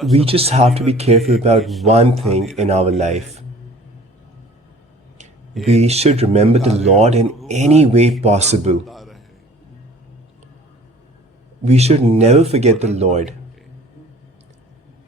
We just have to be careful about one thing in our life. We should remember the Lord in any way possible. We should never forget the Lord.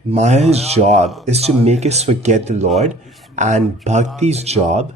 Maya's job is to make us forget the Lord, and Bhakti's job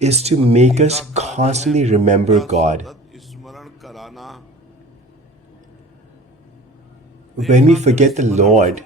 is to make us constantly remember God. When we forget the Lord,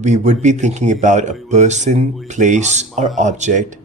we would be thinking about a person, place, or object,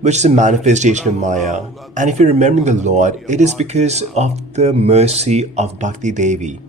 which is a manifestation of Maya. And if you're remembering the Lord, it is because of the mercy of Bhakti Devi.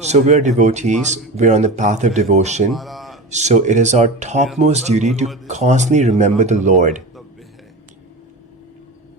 So we are devotees, we are on the path of devotion, so it is our topmost duty to constantly remember the Lord.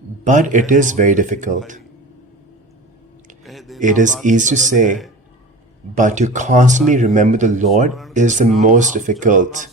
But it is very difficult. It is easy to say, but to constantly remember the Lord is the most difficult.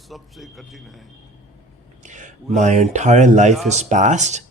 My entire life has passed,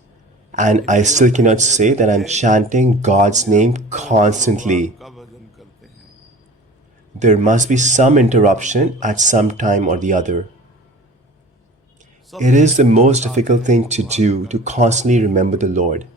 and I still cannot say that I'm chanting God's name constantly. There must be some interruption at some time or the other. It is the most difficult thing to do, to constantly remember the Lord.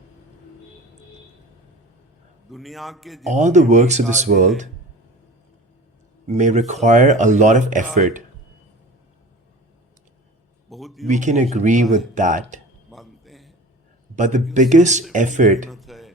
All the works of this world may require a lot of effort. We can agree with that. But the biggest effort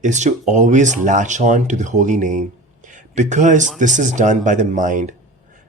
is to always latch on to the holy name, because this is done by the mind,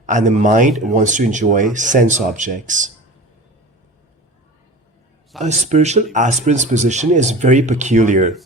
and the mind wants to enjoy sense objects. A spiritual aspirant's position is very peculiar,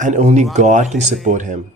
and only God can support him.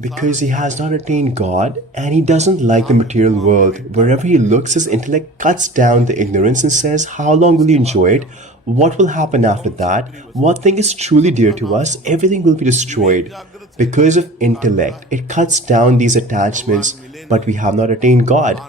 Because he has not attained God, and he doesn't like the material world. Wherever he looks, his intellect cuts down the ignorance and says, how long will you enjoy it? What will happen after that? What thing is truly dear to us? Everything will be destroyed. Because of intellect, it cuts down these attachments, but we have not attained God.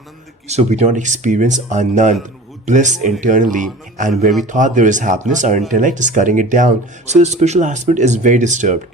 So we don't experience Anand, bliss internally, and where we thought there is happiness, our intellect is cutting it down. So the spiritual aspirant is very disturbed.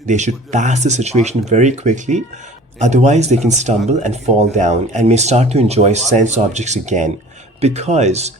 They should pass the situation very quickly, otherwise they can stumble and fall down and may start to enjoy sense objects again, because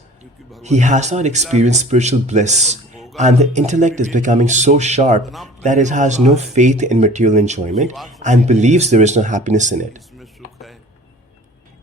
he has not experienced spiritual bliss, and the intellect is becoming so sharp that it has no faith in material enjoyment and believes there is no happiness in it.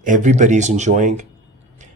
Everybody is enjoying.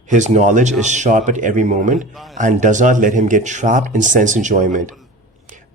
His knowledge is sharp at every moment and does not let him get trapped in sense enjoyment.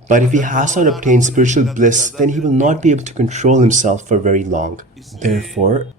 But if he has not obtained spiritual bliss, then he will not be able to control himself for very long. Therefore,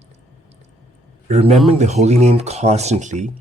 remembering the holy name constantly,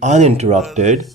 uninterrupted,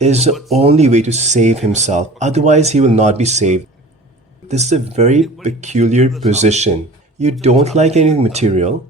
is the only way to save himself. Otherwise, he will not be saved. This is a very peculiar position. You don't like anything material,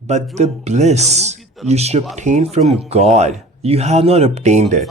but the bliss you should obtain from God, you have not obtained it,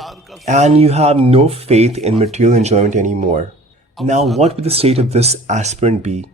and you have no faith in material enjoyment anymore. Now, what would the state of this aspirant be?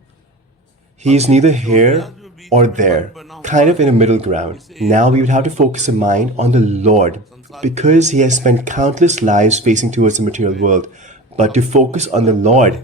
He is neither here or there, kind of in a middle ground. Now we would have to focus the mind on the Lord, because he has spent countless lives facing towards the material world. But to focus on the Lord,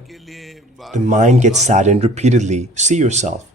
the mind gets saddened repeatedly. See yourself.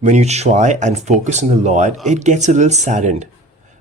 When you try and focus on the Lord, it gets a little saddened.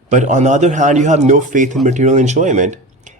But on the other hand, you have no faith in material enjoyment.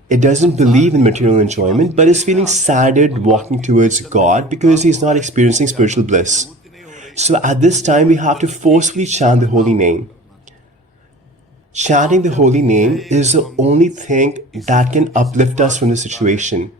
It doesn't believe in material enjoyment, but is feeling saddened walking towards God because he is not experiencing spiritual bliss. So at this time, we have to forcefully chant the holy name. Chanting the holy name is the only thing that can uplift us from the situation.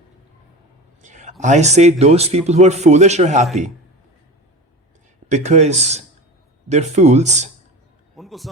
I say those people who are foolish are happy, because they're fools,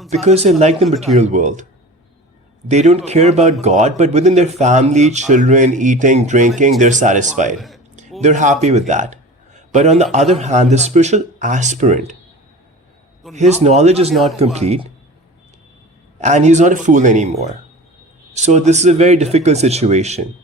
because they like the material world. They don't care about God, but within their family, children, eating, drinking, they're satisfied. They're happy with that. But on the other hand, the spiritual aspirant, his knowledge is not complete, and he's not a fool anymore. So this is a very difficult situation.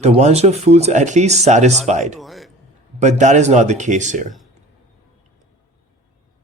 The ones who are fools are at least satisfied, but that is not the case here.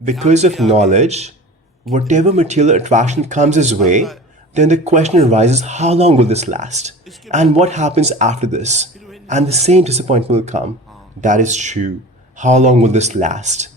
Because of knowledge, whatever material attraction comes his way, then the question arises, how long will this last? And what happens after this? And the same disappointment will come. That is true. How long will this last?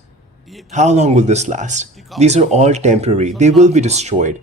How long will this last? These are all temporary. They will be destroyed.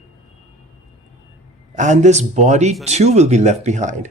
And this body too will be left behind.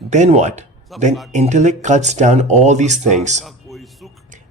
Then what? Then intellect cuts down all these things.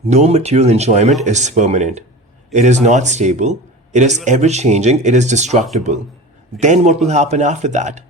No material enjoyment is permanent. It is not stable. It is ever changing. It is destructible. Then what will happen after that?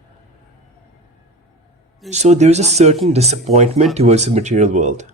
So there is a certain disappointment towards the material world.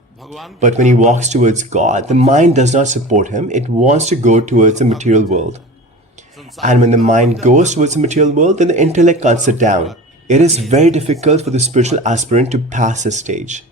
But when he walks towards God, the mind does not support him. It wants to go towards the material world. And when the mind goes towards the material world, then the intellect can't sit down. It is very difficult for the spiritual aspirant to pass this stage.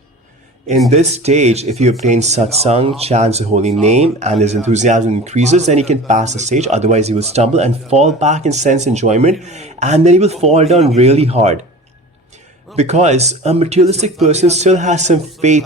In this stage, if you obtain satsang, chants the holy name, and his enthusiasm increases, then he can pass the stage. Otherwise, he will stumble and fall back in sense enjoyment, and then he will fall down really hard. Because a materialistic person still has some faith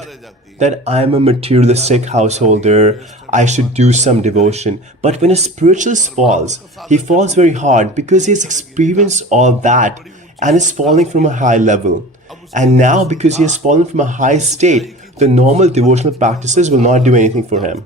that I am a materialistic householder, I should do some devotion. But when a spiritualist falls, he falls very hard because he has experienced all that and is falling from a high level. And now, because he has fallen from a high state, the normal devotional practices will not do anything for him.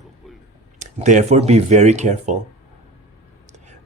Therefore, be very careful.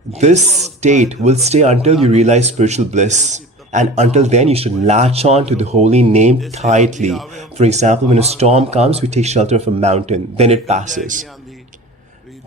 This state will stay until you realize spiritual bliss. And until then, you should latch on to the holy name tightly. For example, when a storm comes, we take shelter of a mountain. Then it passes.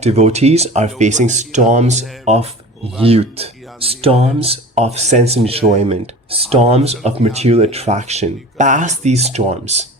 Devotees are facing storms of youth, storms of sense enjoyment, storms of material attraction. Pass these storms.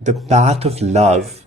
The path of love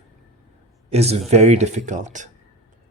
is very difficult.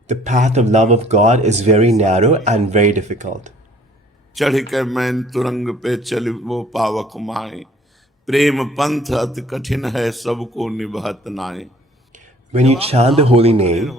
The path of love of God is very narrow and very difficult. चढ़ के man तुरंग पे चल वो पावक माए प्रेम पंथ अति कठिन है सबको निभत नाए. When you chant the holy name,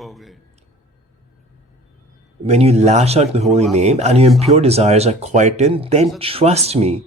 when you lash out the holy name and your impure desires are quietened, then trust me.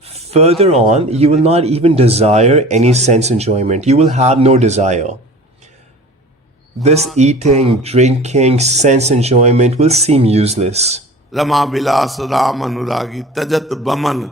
Further on, you will not even desire any sense enjoyment. You will have no desire. This eating, drinking, sense enjoyment will seem useless. Rama Vilas Ram Anuragi तजत Boman.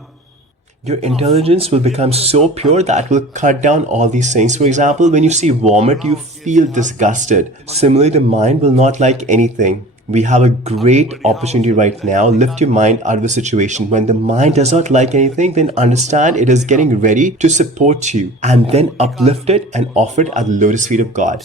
Your intelligence will become so pure that will cut down all these things. For example, when you see vomit, you feel disgusted. Similarly, the mind will not like anything. We have a great opportunity right now. Lift your mind out of the situation. When the mind does not like anything, then understand it is getting ready to support you. And then uplift it and offer it at the lotus feet of God.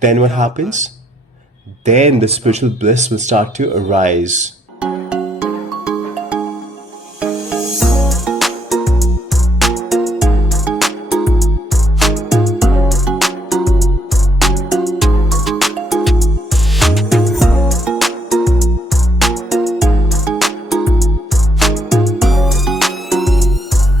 Then what happens? Then the spiritual bliss will start to arise.